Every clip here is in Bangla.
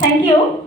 Thank you.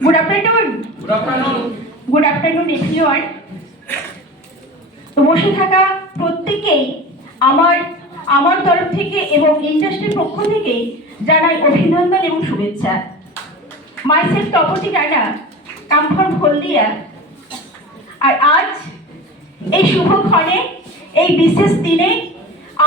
Good afternoon. Good afternoon. Good afternoon everyone. তো বসে থাকা প্রত্যেকেই আমার তরফ থেকে এবং ইন্ডাস্ট্রির পক্ষ থেকে জানাই অভিনন্দন এবং শুভেচ্ছা। Myself Tapati Rana, come from হলদিয়া। আর আজ এই শুভক্ষণে এই বিশেষ দিনে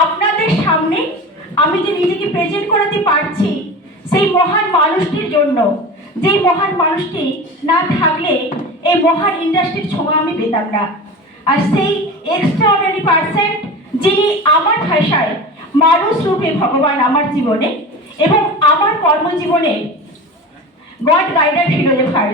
আপনাদের সামনে আমি যে নিজেকে প্রেজেন্ট করাতে পারছি সেই মহান মানুষটির জন্য, যেই মহান মানুষটি না থাকলে এই মহান ইন্ডাস্ট্রির ছোঁয়া আমি পেতাম না। আর সেই এক্সট্রাঅর্ডিনারি পার্সন যিনি আমার ভাষায় মানুষ রূপে ভগবান আমার জীবনে এবং আমার কর্মজীবনে গড গাইডার ফিলোজফার,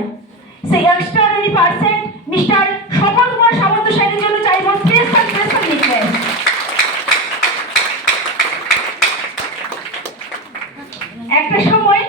সেই extraordinary person mister Swapan Kumar Samanta স্যারের জন্য চাইব স্পেশাল লিখবেন। একটা সময়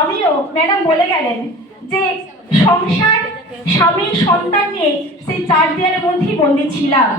আমিও ম্যাডাম বলে গেলেন যে সংসার, স্বামী, সন্তান নিয়ে সেই চার দেয়ালের মধ্যেই বন্দী ছিলাম।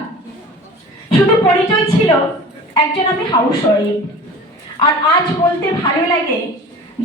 শুধু পরিচয় ছিল একজন আমি হাউস ওয়াইফ। আর আজ বলতে ভালো লাগে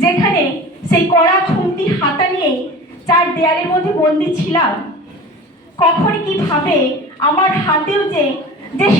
যেখানে সেই কড়া খুন্তি হাতা নিয়ে চার দেয়ালের মধ্যে বন্দী ছিলাম, কখন কিভাবে আমার হাতেও যে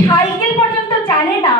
সাইকেল পর্যন্ত জানে না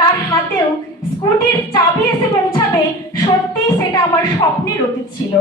তার হাতেও স্কুটির চাবি এসে পৌঁছাবে, সত্যিই সেটা আমার স্বপ্নের অতীত ছিল।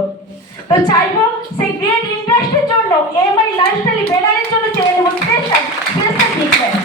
তো চাইবো সেই গ্রেট ইন্ডাস্ট্রির জন্য এমআই লাইফস্টাইল ব্যানারের জন্য চেয়ে নেব স্পেশাল লিখবেন।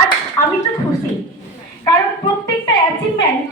আজ আমি তো খুশি, কারণ প্রত্যেকটা অ্যাচিভমেন্ট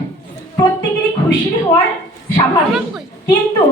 প্রত্যেকেরই খুশির হওয়ার স্বাভাবিক, কিন্তু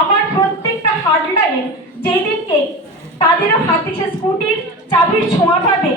আমার প্রত্যেকটা হার্ডলাইন যেই দিনকে তাদেরও হাতে সে স্কুটির চাবির ছোঁয়া পাবে,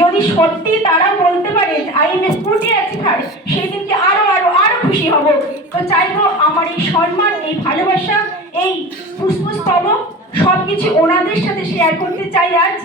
যদি সত্যি তারাও বলতে পারে I M A scooty achiever, সেই দিনকে আরো আরো আরো খুশি হব। তো চাইবো আমার এই সম্মান, এই ভালোবাসা, এই পুষ্পস্তবক সবকিছু ওনাদের সাথে শেয়ার করতে চাই আজ।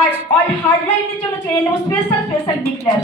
আর অল হার্ডলাইনের জন্য চেয়ে নেব স্পেশাল ডিক্লেয়ার।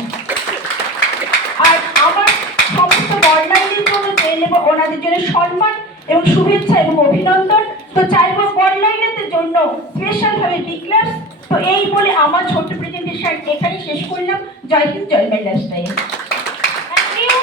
আর আমার সমস্ত গডলাইনের জন্য চেয়ে নেব ওনাদের জন্য সম্মান এবং শুভেচ্ছা এবং অভিনন্দন। তো চাইবো গডলাইনের জন্য স্পেশাল ভাবে ডিক্লেয়ার। তো এই বলে আমার ছোট্ট প্রেজেন্টেশন এখানে শেষ করলাম। জয় হিন্দ, জয় লাইফস্টাইল।